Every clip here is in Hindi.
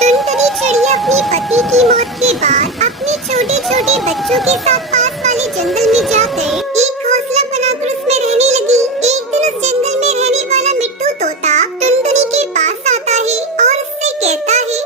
टुनटुनी चिड़िया अपने पति की मौत के बाद अपने छोटे छोटे बच्चों के साथ पास वाले जंगल में जाकर एक घोंसला बनाकर उसमें रहने लगी। एक दिन उस जंगल में रहने वाला मिट्टू तोता टुनटुनी के पास आता है और उससे कहता है,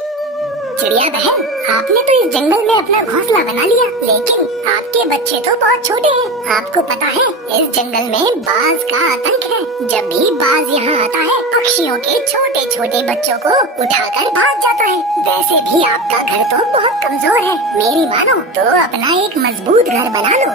चिड़िया बहन, आपने तो इस जंगल में अपना घोंसला बना लिया, लेकिन आपके बच्चे तो बहुत छोटे हैं। आपको पता है इस जंगल में बाज का आतंक है। जब भी बाज यहाँ आता है, पक्षियों के छोटे छोटे बच्चों को उठाकर भाग जाता है। वैसे भी आपका घर तो बहुत कमजोर है, मेरी मानो तो अपना एक मजबूत घर बना लो।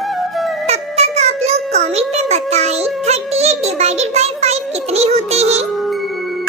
तब तक आप लोग कमेंट में बताएं 38 डिवाइडेड बाय 5 कितने होते हैं।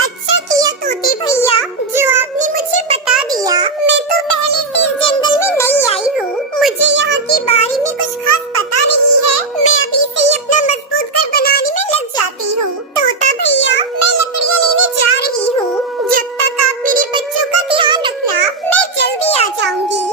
अच्छा किया तोते भैया जो आपने मुझे बता दिया। मैं तो पहले से इस जंगल में नहीं आई हूँ, मुझे यहाँ के बारे में कुछ खास पता नहीं है। मैं अभी से ही अपना मजबूत घर बनाने में लग जाती हूँ। तोता भैया, मैं लकड़ियाँ लेने जा रही हूँ। जब तक आप मेरे बच्चों का ध्यान रखना, मैं जल्दी आ जाऊंगी।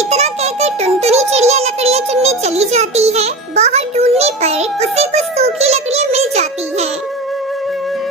इतना कहकर टुनटुनी चिड़िया लकड़ियाँ चुनने चली जाती है। बहुत ढूंढने पर उसे कुछ सूखी लकड़ियाँ मिल जाती हैं।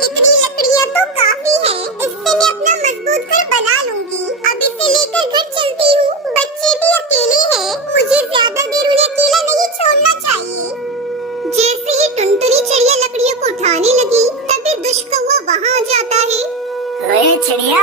इतनी लकड़ियाँ तो काफी हैं, इससे मैं अपना मजबूत घर बना लूंगी। अब इसे लेकर घर चलती हूँ। बच्चे भी अकेले हैं, मुझे ज्यादा देर उन्हें अकेला नहीं छोड़ना चाहिए। जैसे ही टुनटुनी चिड़िया लकड़ियों को उठाने लगी, तभी दुष्ट कौवा वहाँ आ जाता है। ओए चिड़िया,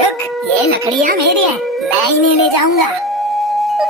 रुक, ये लकड़ियाँ मेरी हैं, मैं इन्हें ले जाऊंगा।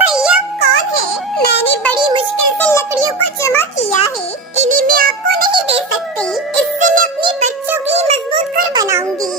भैया कौन है? मैंने बड़ी मुश्किल से लकड़ियों को जमा किया है, इन्हें मैं आपको नहीं दे सकती। इससे मैं अपने बच्चों के लिए मजबूत घर बनाऊंगी।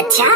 अच्छा,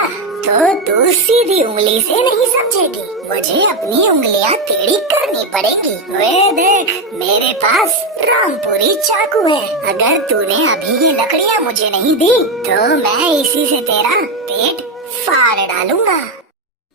तो तू सीधी उंगली से नहीं समझेगी, मुझे अपनी उंगलियां टेढ़ी करनी पड़ेंगी। वे देख, मेरे पास रामपुरी चाकू है। अगर तूने अभी ये लकड़ियां मुझे नहीं दी, तो मैं इसी से तेरा पेट फाड़ डालूंगा।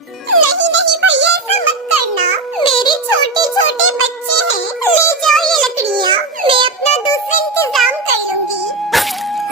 नहीं नहीं भैया, ऐसा मत करना। मेरे छोटे छोटे बच्चे हैं, ले जाओ ये लकड़ियाँ, मैं अपना दूसरा इंतजाम कर लूंगी।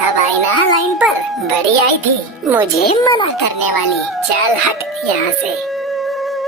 अब आई ना लाइन पर, बड़ी आई थी मुझे मना करने वाली। चल हट यहाँ से।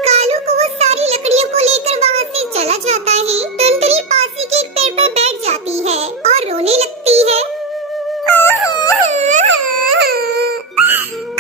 कालू को वो सारी लकड़ियों को लेकर वहाँ से चला जाता है। टुनटुनी पास ही के एक पेड़ पर बैठ जाती है और रोने लगती है।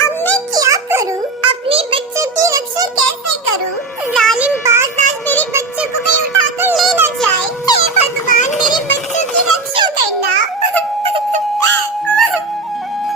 अब मैं क्या करूँ? अपने बच्चों की रक्षा कैसे करूँ? जालिम बाज आज मेरे बच्चों को कहीं उठाकर ले न जाए। हे भगवान, मेरे बच्चों की रक्षा करना।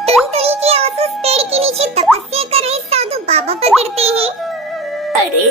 टुनटुनी के आंसू उस पेड़ के नीचे तपस्या कर रहे साधु बाबा पर गिरते हैं। अरे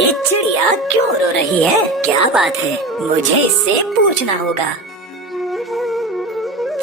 ये चिड़िया क्यों रो रही है? क्या बात है? मुझे इससे पूछना होगा।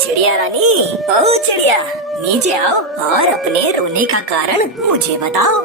चिड़िया रानी, ओ चिड़िया, नीचे आओ और अपने रोने का कारण मुझे बताओ।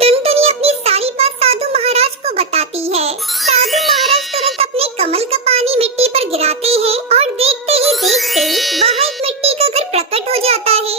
टुनटुनी अपनी सारी बात साधु महाराज को बताती है। साधु महाराज तुरंत अपने कमल का पानी मिट्टी पर गिराते हैं और देखते ही देखते वहाँ एक मिट्टी का घर प्रकट हो जाता है।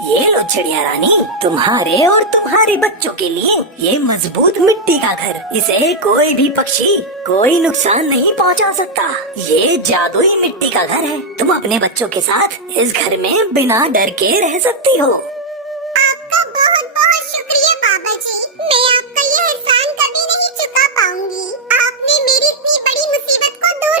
ये लो चिड़िया रानी, तुम्हारे और तुम्हारे बच्चों के लिए ये मजबूत मिट्टी का घर। इसे कोई भी पक्षी कोई नुकसान नहीं पहुंचा सकता। ये जादुई मिट्टी का घर है। तुम अपने बच्चों के साथ इस घर में बिना डर के रह सकती हो। आपका बहुत बहुत शुक्रिया बाबा जी, मैं आपका ये एहसान कभी नहीं चुका पाऊंगी। आपने मेरी इतनी बड़ी मुसीबत को दूर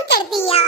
कर दिया।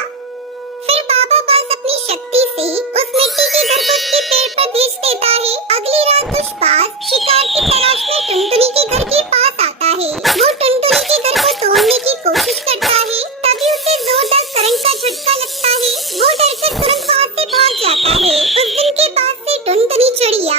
फिर बाबा बाज अपनी शक्ति से उस मिट्टी के घर को उसके पेड़ पर भेज देता है। अगली रात दुष्पास शिकार की तलाश में टुनटुनी के घर के पास आता है। वो टुनटुनी के घर को तोड़ने की कोशिश करता है, तभी उसे जोरदार करंट का झटका लगता है। वो डर कर तुरंत वहाँ से भाग जाता है। उस दिन के बाद से टुनटुनी चिड़िया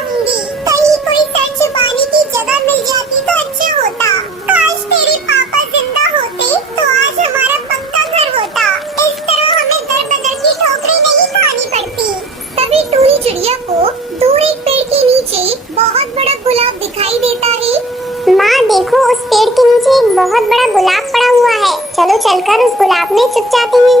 सपने चुप जाते हैं।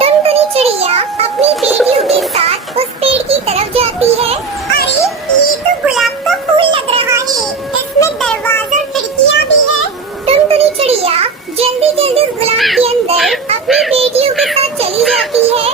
टुनटुनी चिड़िया अपनी बेटियों के साथ उस पेड़ की तरफ जाती है। अरे ये तो गुलाब का फूल लग रहा है, इसमें दरवाजा और खिड़कियाँ भी है। टुनटुनी चिड़िया जल्दी जल्दी उस गुलाब के अंदर अपनी बेटियों के साथ चली जाती है।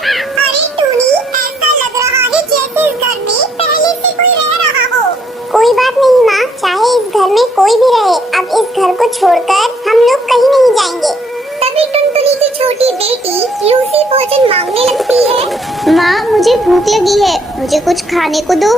अरे टूनी, ऐसा लग रहा है जैसे इस घर में पहले से कोई रह रहा हो। कोई बात नहीं माँ, चाहे इस घर में कोई भी रहे, अब इस घर को छोड़कर हम लोग कहीं नहीं जाएंगे। तभी टुनटुनी की छोटी बेटी लूसी भोजन मांगने लगती है। माँ मुझे भूख लगी है, मुझे कुछ खाने को दो।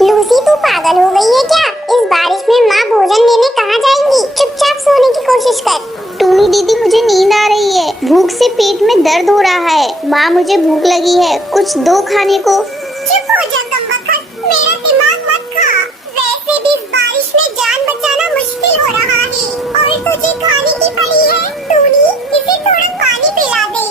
लूसी तू पागल हो गई है क्या? इस बारिश में माँ भोजन लेने कहाँ जाएंगी? चुपचाप सोने की कोशिश कर। टूनी दीदी मुझे नींद आ रही है, भूख से पेट में दर्द हो रहा है। माँ मुझे भूख लगी है, कुछ दो खाने को। चुप हो जा कमबख्त, मेरा दिमाग मत खा। वैसे भी इस बारिश में जान बचाना मुश्किल हो रहा है और तुझे खाने की पड़ी है। टूनी, इसे थोड़ा पानी पिला दे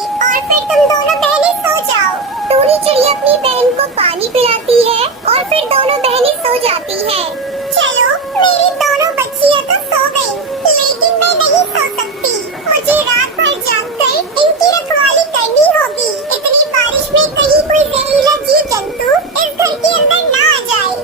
और फिर तुम दोनों बहनें सो जाओ। टूनी चिड़िया अपनी बहन को पानी पिलाती है और फिर दोनों बहनें सो जाती हैं। चलो, मेरी दोनों बच्चियां तो सो गईं, लेकिन मैं नहीं सो सकती। मुझे रात भर जागकर इनकी रखवाली करनी होगी। इतनी बारिश में कहीं कोई जहरीला जीव जंतु इस घर के अंदर ना आ जाए।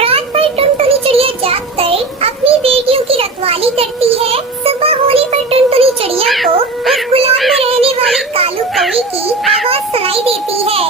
रात भर टुनटुनी चिड़िया जागकर अपनी बेटियों की रखवाली करती है। सुबह होने पर टुनटुनी चिड़िया को उस गुलाब में रहने वाले कालू कौवे की आवाज सुनाई देती है।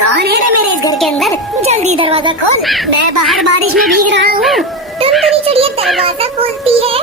कौन है रे मेरे इस घर के अंदर? जल्दी दरवाजा खोल, मैं बाहर बारिश में भीग रहा हूँ। टुनटुनी चिड़िया दरवाजा खोलती है।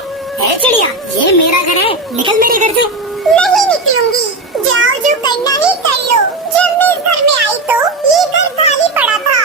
ए चिड़िया, ये मेरा घर है, निकल मेरे घर से। नहीं निकलूंगी, जाओ जो करना है कर लो। जब मैं इस घर में आई तो ये घर खाली पड़ा था।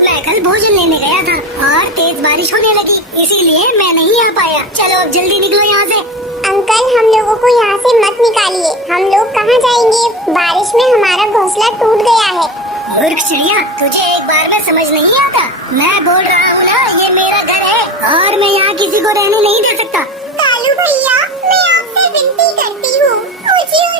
मैं कल भोजन लेने गया था और तेज बारिश होने लगी, इसीलिए मैं नहीं आ पाया। चलो अब जल्दी निकलो यहाँ से। अंकल, हम लोगों को यहाँ से मत निकालिए, हम लोग कहाँ जाएंगे? बारिश में हमारा घोंसला टूट गया है। मूर्ख चिड़िया, तुझे एक बार में समझ नहीं आता? मैं बोल रहा हूँ ना, ये मेरा घर है और मैं यहाँ किसी को रहने नहीं दे सकता। कालू भैया, मैं आपसे विनती करती हूँ, मुझे और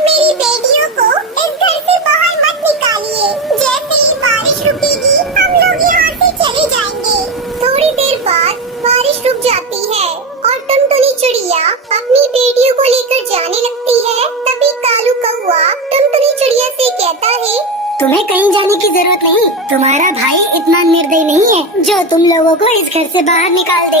मेरी बेटियों को इस घर से बाहर मत निकालिए। जैसे ही बारिश रुकेगी हम लोग यहाँ से चले जाएंगे। थोड़ी देर बाद बारिश रुक जाती है और टुनटुनी चिड़िया अपनी बेटियों को लेकर जाने लगती है। तभी कालू कौवा टुनटुनी चिड़िया से कहता है, तुम्हें कहीं जाने की जरूरत नहीं, तुम्हारा भाई इतना निर्दयी नहीं है जो तुम लोगों को इस घर से बाहर निकाल दे।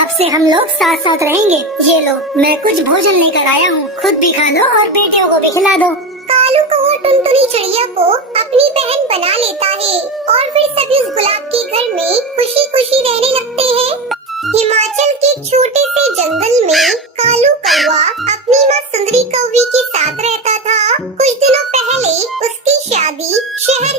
अब से हम लोग साथ साथ रहेंगे। ये लो, मैं कुछ भोजन लेकर आया हूँ, खुद भी खा लो और बेटियों को भी खिला दो। कालू कौवा टुनटुनी चिड़िया को अपनी बहन बना लेता है और फिर सभी उस गुलाब के घर में खुशी खुशी रहने लगते हैं। हिमाचल के छोटे से जंगल में कालू कौवा अपनी माँ सुंदरी कौवी के साथ रहता था। कुछ दिनों पहले उसकी शादी शहर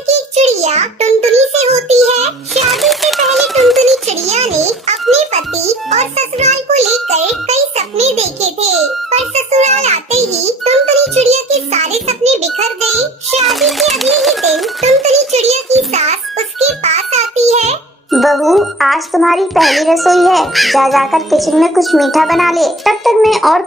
की एक चिड़िया टुनटुनी से होती है। शादी से पहले टुनटुनी चिड़िया ने अपने पति और ससुराल को लेकर कई सपने देखे थे, पर ससुराल आते ही टुनटुनी चिड़िया के सारे सपने बिखर गए। शादी के अगले ही दिन टुनटुनी चिड़िया की सास उसके पास आती है। बहू, आज तुम्हारी पहली रसोई है, जा जाकर किचन में कुछ मीठा बना ले, तब तक मैं और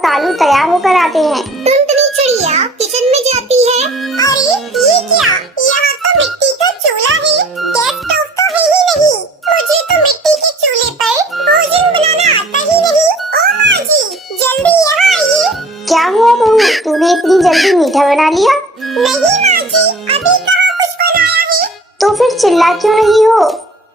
कालू तैयार होकर आते हैं। टुनटुनी चिड़िया किचन में जाती है। अरे ये क्या? यहाँ तो मिट्टी का चूल्हा है, गैस स्टोव तो है ही नहीं। मुझे तो मिट्टी के चूल्हे पर भोजन बनाना आता ही नहीं। ओ माँ जी, जल्दी यहाँ आइए। क्या हुआ बहू, तूने इतनी जल्दी मीठा बना लिया? नहीं माँ जी, अभी कहाँ कुछ बनाया है। तो फिर चिल्ला क्यों नहीं हो?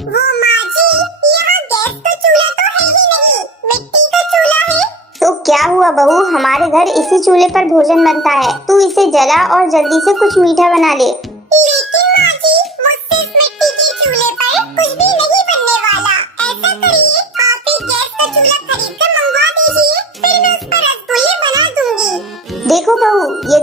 वो माँ जी, यहाँ गैस का चूल्हा तो है ही नहीं, मिट्टी का चूल्हा है। तो क्या हुआ बहू, हमारे घर इसी चूल्हे पर भोजन बनता है, तू इसे जला और जल्दी से कुछ मीठा बना ले। लेकिन माँ जी, मुझसे इस मिट्टी के चूल्हे पर कुछ भी नहीं बनने वाला। ऐसा करिए, आप एक गैस का चूल्हा खरीद कर मंगवा दीजिए, फिर मैं उस पर रसगुल्ले बना दूंगी। देखो बहू, ये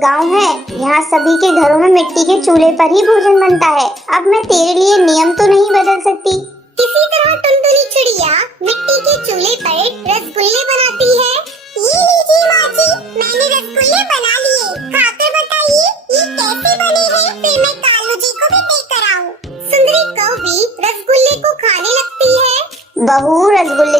गांव है, यहाँ सभी के घरों में मिट्टी के चूल्हे पर ही भोजन बनता है। अब मैं तेरे लिए नियम तो नहीं बदल सकती। इसी तरह टुनटुनी चिड़िया मिट्टी के चूल्हे पर रसगुल्ले बनाती है। ये लीजिए माँ जी, मैंने रसगुल्ले बना लिए, खाकर बताइए ये कैसे बने हैं, फिर मैं कालू जी को भी देकर आऊँ। सुंदरी कौवी रसगुल्ले को खाने लगती है। बहू, रसगुल्ले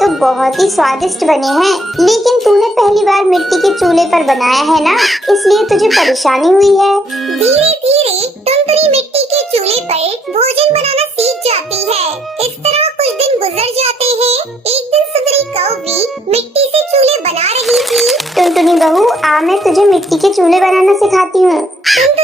तो बहुत ही स्वादिष्ट बने हैं, लेकिन तूने पहली बार मिट्टी के चूल्हे पर बनाया है ना, इसलिए तुझे परेशानी हुई है। धीरे धीरे टुनटुनी मिट्टी के चूल्हे पर भोजन बनाना सीख जाती है। इस तरह कुछ दिन गुजर जाते हैं। एक दिन सुंदरी कौवी मिट्टी से चूल्हे बना रही थी। टुनटुनी बहू, आ मैं तुझे मिट्टी के चूल्हे बनाना सिखाती हूँ। टुनटुनी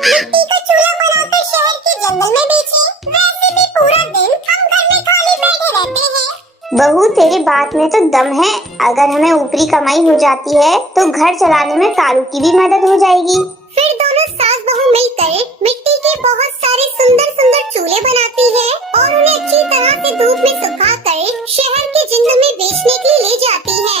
बहू तेरी बात में तो दम है। अगर हमें ऊपरी कमाई हो जाती है तो घर चलाने में कालू की भी मदद हो जाएगी। फिर दोनों सास बहू मिलकर मिट्टी के बहुत सारे सुंदर सुंदर चूल्हे बनाती है और उन्हें अच्छी तरह से धूप में सुखाकर शहर के जिंद में बेचने के लिए ले जाती है।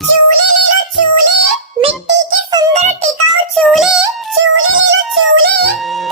चूल्हे ले लो चूल्हे, मिट्टी के सुंदर टिकाऊ चूल्हे, चूल्हे ले लो चूल्हे।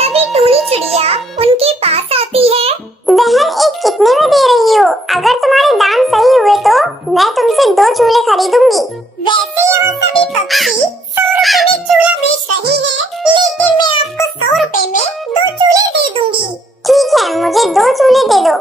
तभी टूनी चिड़िया उनके पास आती है। बहन एक कितने में दे रही हो? अगर तुम्हारे दाम सही हुए तो मैं तुमसे 2 चूल्हे खरीदूंगी। वैसे यहाँ सभी पक्षी 100 रुपए में चूल्हा बेच रहे हैं, लेकिन मैं आपको 100 रुपए में 2 चूल्हे दे दूंगी। ठीक है, मुझे 2 चूल्हे दे दो।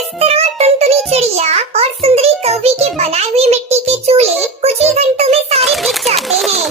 इस तरह टुनटुनी चिड़िया और सुंदरी कौवी के बनाए हुए मिट्टी के चूल्हे कुछ ही घंटों में सारे बिक जाते हैं।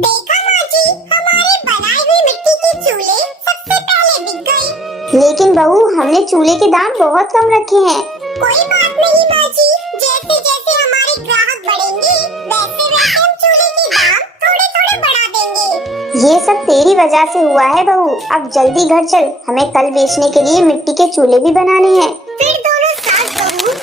देखा माँ जी, हमारे बनाए हुए मिट्टी के चूल्हे सबसे पहले बिक गए। लेकिन बहू हमने चूल्हे के दाम बहुत कम रखे हैं। कोई बात नहीं माँ जी, जैसे जैसे हमारे ग्राहक बढ़ेंगे वैसे वैसे हम चूल्हे के दाम थोड़े थोड़े बढ़ा देंगे। ये सब तेरी वजह से हुआ है बहू। अब जल्दी घर चल, हमें कल बेचने के लिए मिट्टी के चूल्हे भी बनाने हैं। फिर दोनों सास बहू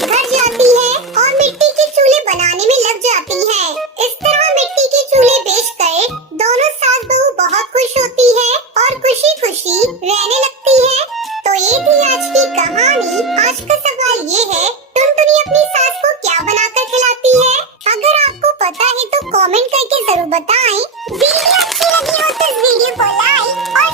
घर जाती है और मिट्टी के चूल्हे बनाने में लग जाती है। इस तरह मिट्टी के चूल्हे बेचकर दोनों सास बहू बहुत खुश होती है और खुशी खुशी रहने लगती है। तो ये थी आज की कहानी। आज का सवाल ये है, टुनटुनी अपनी सास को क्या बनाकर खिलाती है? अगर आपको पता है तो कमेंट करके जरूर बताएं। वीडियो अच्छी लगी हो तो इस वीडियो को लाइक और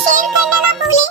शेयर करना ना भूलें।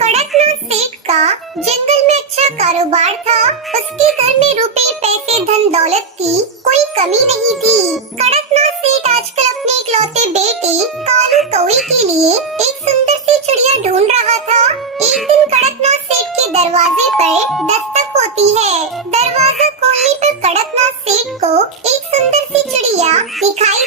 कड़कनाथ सेठ का जंगल में अच्छा कारोबार था। उसके घर में रुपए पैसे धन दौलत की कोई कमी नहीं थी। कड़कनाथ सेठ आजकल अपने इकलौते बेटे कालू कौवे के लिए एक सुंदर सी चिड़िया ढूंढ रहा था। एक दिन कड़कनाथ सेठ के दरवाजे पर दस्तक होती है। दरवाजा खोलने पर कड़कनाथ सेठ को एक सुंदर सी चिड़िया दिखाई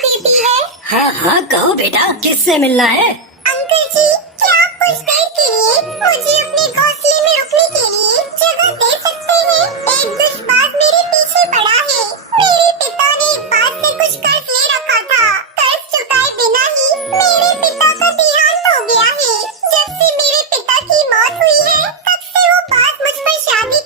देती है। हाँ हाँ कहो बेटा, किससे मिलना है? अंकल जी, क्या आप कुछ देर के लिए मुझे अपने घोंसले में रुकने के लिए जगह दे सकते हैं? एक दुष्बाज मेरे पीछे पड़ा है। मेरे पिता ने एक बात से कुछ कर्ज ले रखा था। कर्ज चुकाए बिना ही मेरे पिता का देहांत हो गया है। जब से मेरे पिता की मौत हुई है तब से वो बात मुझ पर शादी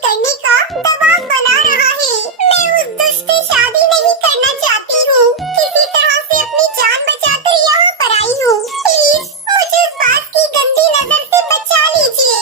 करने का दबाव बना रहा है। मैं उस दुष्ट से शादी नहीं करना चाहती हूँ। किसी तरह से अपनी जान बचाकर यहाँ पर आई हूँ। प्लीज मुझे उस बात की गंदी नजर से बचा लीजिए।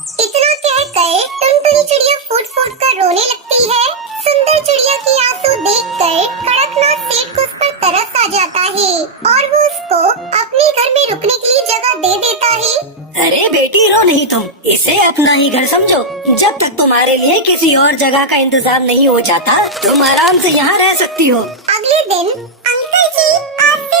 इतना कहकर टुनटुनी चिड़िया फूट फूट कर रोने लगती है। सुंदर चिड़िया की आंसू देखकर कड़कनाथ सेठ को उस पर तरस आ जाता है और वो उसको अपने घर में रुकने के लिए जगह दे देता है। अरे बेटी रो नहीं तुम, इसे अपना ही घर समझो। जब तक तुम्हारे लिए किसी और जगह का इंतजाम नहीं हो जाता तुम आराम से यहाँ रह सकती हो। अगले दिन, अंकल जी आज से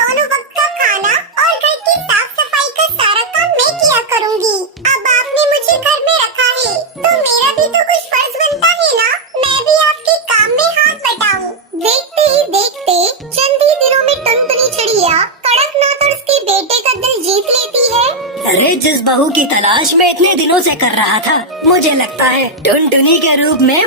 दोनों वक्त का खाना और घर की साफ सफाई का सारा काम मैं किया करूँगी। अब आपने मुझे घर में रखा है तो मेरा भी तो कुछ फर्ज बनता है ना, मैं भी आपके काम में हाथ बटाऊं। देखते ही देखते चंद ही दिनों में टुनटुनी चिड़िया कड़कनाथ और उसके बेटे का दिल जीत लेती है। अरे जिस बहू की तलाश मैं इतने दिनों से कर रहा था, मुझे लगता है टुनटुनी के रूप में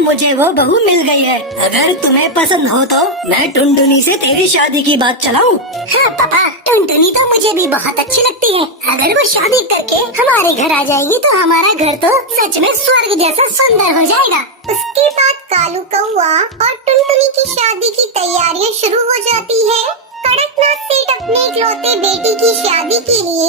मुझे वो बहू मिल गई है। अगर तुम्हें पसंद हो तो मैं टुनटुनी से तेरी शादी की बात चलाऊं। हाँ पापा, टुनटुनी तो मुझे भी बहुत अच्छी लगती है। अगर वो शादी करके हमारे घर आ जाएगी तो हमारा घर तो सच में स्वर्ग जैसा सुंदर हो जाएगा। उसके बाद कालू कौवा और टुनटुनी की शादी की तैयारियां शुरू हो जाती है। कड़कनाथ सेठ अपने इकलौते बेटी की शादी के लिए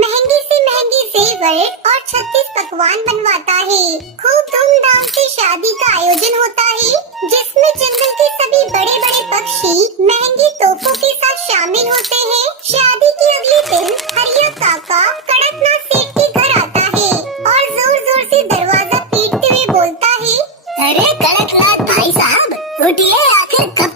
महंगे से महंगे जेवर और 36 पकवान बनवाता है। खूब धूमधाम से शादी का आयोजन होता है, जिसमें जंगल के सभी बड़े बड़े पक्षी महंगी तोहफों के साथ शामिल होते हैं। शादी के अगले दिन हरिया काका कड़कनाथ सेठ के घर आता है और जोर जोर से दरवाजा पीटते हुए बोलता है, अरे कड़कनाथ भाई साहब उठिए, आखिर कब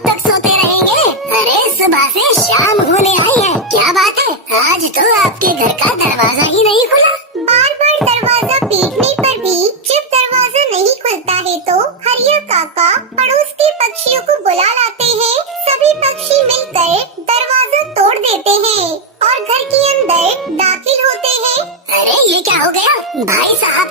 तक सोते रहेंगे? अरे सुबह से शाम होने आई है, क्या बात है? आज तो आपके घर का दरवाजा ही नहीं खुला। बार बार दरवाजा पीटने पर भी जब दरवाजा नहीं खुलता है तो हरिया काका पड़ोस के पक्षियों को बुला लाते हैं। सभी पक्षी मिलकर दरवाजा तोड़ देते हैं और घर के अंदर दाखिल होते हैं। अरे ये क्या हो गया? भाई साहब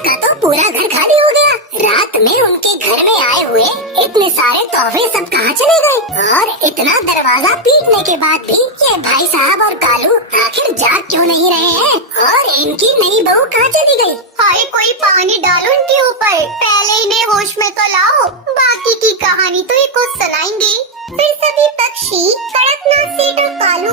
का तो पूरा घर खाली हो गया। रात में उनके घर में आए हुए इतने सारे तोहफे सब कहाँ चले गए? और इतना दरवाजा पीटने के बाद भी ये भाई साहब और कालू आखिर जाग क्यों नहीं रहे हैं? और इनकी नई बहू कहाँ चली गई? हाय, कोई पानी डालो इनके ऊपर, पहले इन्हें होश में तो लाओ, बाकी की कहानी तो ये खुद सुनाएंगे। फिर सभी पक्षी कड़कनाथ सेठ और कालू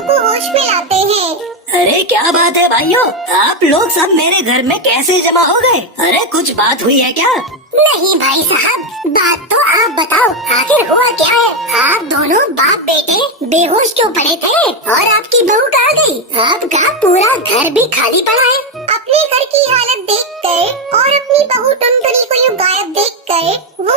को होश में लाते हैं। अरे क्या बात है भाइयों, आप लोग सब मेरे घर में कैसे जमा हो गए? अरे कुछ बात हुई है क्या? नहीं भाई साहब, बात तो आप बताओ, आखिर हुआ क्या है? आप दोनों बाप बेटे बेहोश क्यों पड़े थे और आपकी बहू कहाँ गई? आपका पूरा घर भी खाली पड़ा है। अपने घर की हालत देखकर और अपनी बहू टुनटुनी को यूँ गायब देखकर वो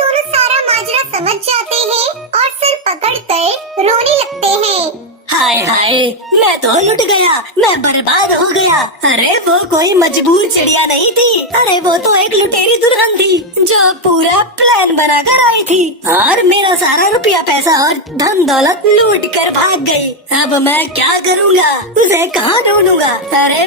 दोनों सारा माजरा समझ जाते हैं और सिर पकड़कर रोने लगते हैं। हाय हाय, मैं तो लुट गया, मैं बर्बाद हो गया। अरे वो कोई मजबूर चिड़िया नहीं थी, अरे वो तो एक लुटेरी दुल्हन थी जो पूरा प्लान बनाकर आई थी और मेरा सारा रुपया पैसा और धन दौलत लूट कर भाग गई। अब मैं क्या करूँगा, उसे कहाँ ढूंढूंगा? अरे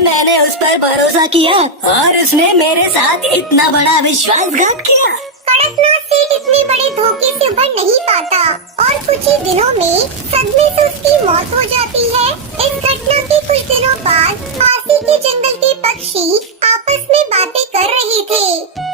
मैंने उस पर भरोसा किया और उसने मेरे साथ इतना बड़ा विश्वासघात किया। कड़कनाथ सेठ इतने बड़े धोखे से उभर नहीं पाता और कुछ ही दिनों में सदमे से उसकी मौत हो जाती है। इस घटना के कुछ दिनों बाद पास के जंगल के पक्षी आपस में बातें कर रहे थे।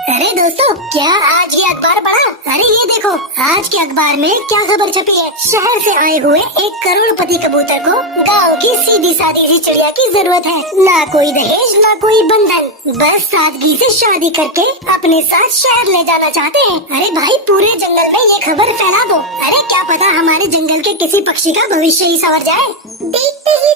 अरे दोस्तों, क्या आज ये अखबार पढ़ा? अरे ये देखो, आज के अखबार में क्या खबर छपी है? शहर से आए हुए एक करोड़पति कबूतर को गांव की सीधी सादी सी चिड़िया की जरूरत है। ना कोई दहेज, ना कोई बंधन, बस सादगी से शादी करके अपने साथ शहर ले जाना चाहते हैं। अरे भाई, पूरे जंगल में ये खबर फैला दो। अरे क्या पता हमारे जंगल के किसी पक्षी का भविष्य ही संवर जाए। देखते ही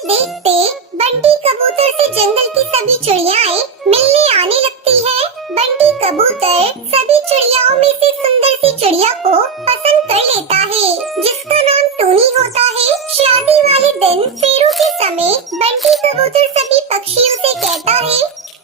देखते बंटी कबूतर से जंगल की सभी चिड़ियाएं मिलने आने लगती है। बंटी कबूतर सभी चिड़ियाओं में से सुंदर सी चिड़िया को पसंद कर लेता है, जिसका नाम टूनी होता है। शादी वाले दिन फेरों के समय बंटी कबूतर सभी पक्षियों से कहता है,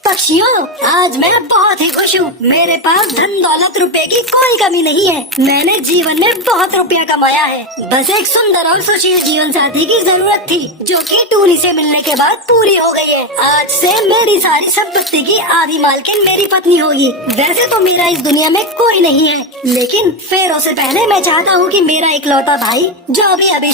पक्षियों, आज मैं बहुत ही खुश हूँ। मेरे पास धन दौलत रुपए की कोई कमी नहीं है। मैंने जीवन में बहुत रुपया कमाया है। बस एक सुंदर और सुशील जीवन साथी की जरूरत थी, जो कि टूनी से मिलने के बाद पूरी हो गई है। आज से मेरी सारी संपत्ति की आधी मालकिन मेरी पत्नी होगी। वैसे तो मेरा इस दुनिया में कोई नहीं है, लेकिन फेरों से पहले मैं चाहता हूँ कि मेरा इकलौता भाई जो अभी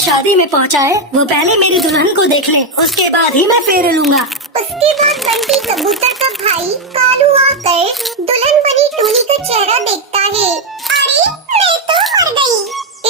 शादी में पहुँचा है, वो पहले मेरी दुल्हन को देख ले, उसके बाद ही मैं फेरे लूंगा। उसके बाद बंटी कबूतर का भाई कालू आकर दुल्हन बनी टूनी का चेहरा देखता है। अरे मैं तो मर गई।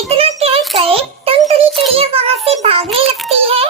इतना कहकर टुनटुनी चिड़िया वहाँ से भागने लगती है।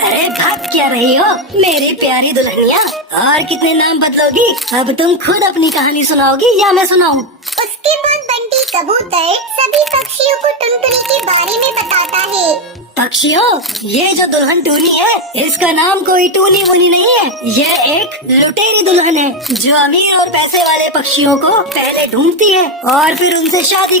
अरे भाग क्या रही हो मेरी प्यारी दुल्हनिया? और कितने नाम बदलोगी? अब तुम खुद अपनी कहानी सुनाओगी या मैं सुनाऊं? उसके बाद बंटी कबूतर सभी पक्षियों को टुनटुनी के बारे में बताता है। पक्षियों, ये जो दुल्हन टूनी है, इसका नाम कोई टूनी वूनी नहीं है। ये एक लुटेरी दुल्हन है जो अमीर और पैसे वाले पक्षियों को पहले ढूंढती है और फिर उनसे शादी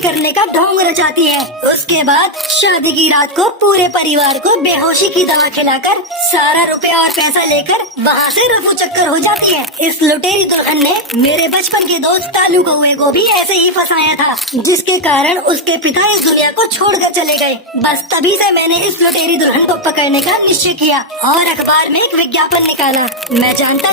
करने का ढोंग रचाती है। उसके बाद शादी की रात को पूरे परिवार को बेहोशी की दवा खिलाकर सारा रुपया और पैसा लेकर वहाँ से रफू चक्कर हो जाती है। इस लुटेरी दुल्हन ने मेरे बचपन के दोस्त कालू कौवे को भी ऐसे ही फंसाया था, जिसके कारण उसके पिता इस दुनिया को छोड़कर चले गए। बस तभी से मैंने इस लुटेरी दुल्हन को पकड़ने का निश्चय किया और अखबार में एक विज्ञापन निकाला। मैं जानता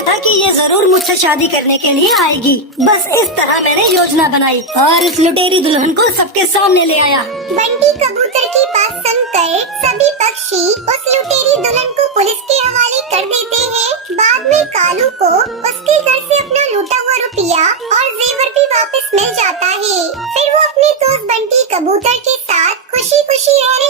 था कि ये जरूर मुझसे शादी करने के लिए आएगी। बस इस तरह मैंने योजना बनाई और इस लुटेरी दुल्हन को सबके सामने ले आया। बंटी कबूतर की बात सुनकर सभी पक्षी उस लुटेरी दुल्हन को पुलिस के हवाले कर देते हैं। बाद में कालू को उसके घर से अपना लूटा हुआ रुपया और जेवर भी वापस मिल जाता है। फिर वो अपने दोस्त बंटी कबूतर के साथ खुशी खुशी रहने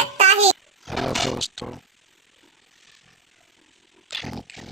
लगता है। हेलो दोस्तों, थैंक यू।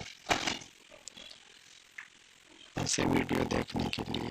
ऐसे वीडियो देखने के लिए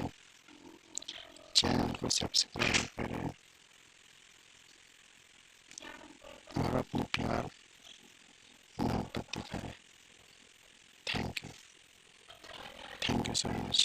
चैनल को सब्सक्राइब करें और अपने प्यार मोहब्बत दिखाएं। Thank you so much.